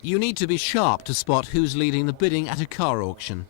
You need to be sharp to spot who's leading the bidding at a car auction.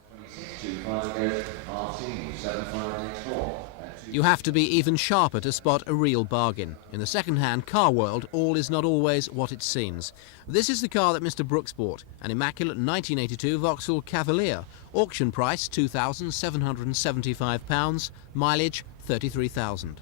You have to be even sharper to spot a real bargain. In the second-hand car world, all is not always what it seems. This is the car that Mr. Brooks bought, an immaculate 1982 Vauxhall Cavalier. Auction price £2,775, mileage 33,000.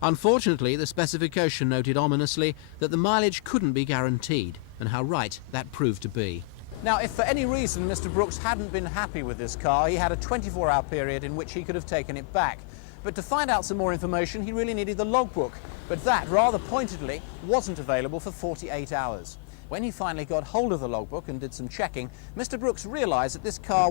Unfortunately, the specification noted ominously that the mileage couldn't be guaranteed, and how right that proved to be. Now, if for any reason Mr. Brooks hadn't been happy with this car, he had a 24-hour period in which he could have taken it back. But to find out some more information, he really needed the logbook. But that, rather pointedly, wasn't available for 48 hours. When he finally got hold of the logbook and did some checking, Mr. Brooks realised that this car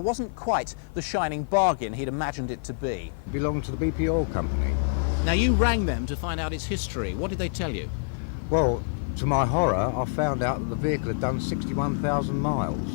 wasn't quite the shining bargain he'd imagined it to be. It belonged to the BP oil company. Now, you rang them to find out its history. What did they tell you? Well, to my horror, I found out that the vehicle had done 61,000 miles.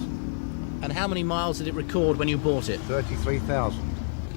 And how many miles did it record when you bought it? 33,000.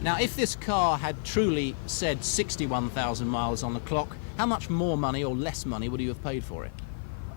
Now, if this car had truly said 61,000 miles on the clock, how much more money or less money would you have paid for it?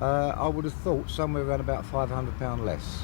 I would have thought somewhere around about £500 less.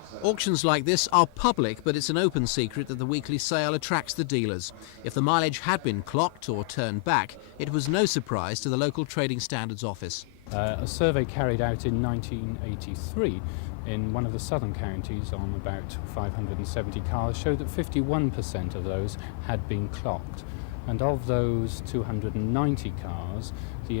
Auctions like this are public, but it's an open secret that the weekly sale attracts the dealers. If the mileage had been clocked or turned back, it was no surprise to the local Trading Standards Office. A survey carried out in 1983 in one of the southern counties on about 570 cars showed that 51% of those had been clocked. And of those 290 cars, the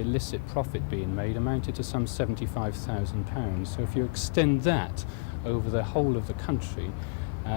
illicit profit being made amounted to some £75,000. So if you extend that over the whole of the country,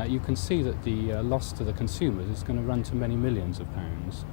you can see that the loss to the consumers is going to run to many millions of pounds.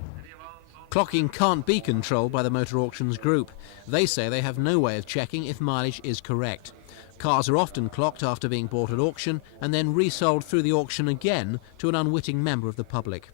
Clocking can't be controlled by the Motor Auctions Group. They say they have no way of checking if mileage is correct. Cars are often clocked after being bought at auction and then resold through the auction again to an unwitting member of the public.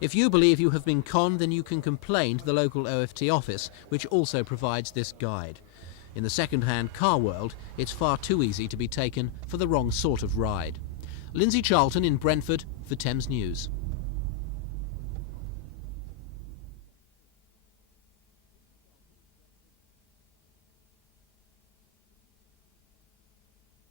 If you believe you have been conned, then you can complain to the local OFT office, which also provides this guide. In the second-hand car world, it's far too easy to be taken for the wrong sort of ride. Lindsay Charlton in Brentford for Thames News.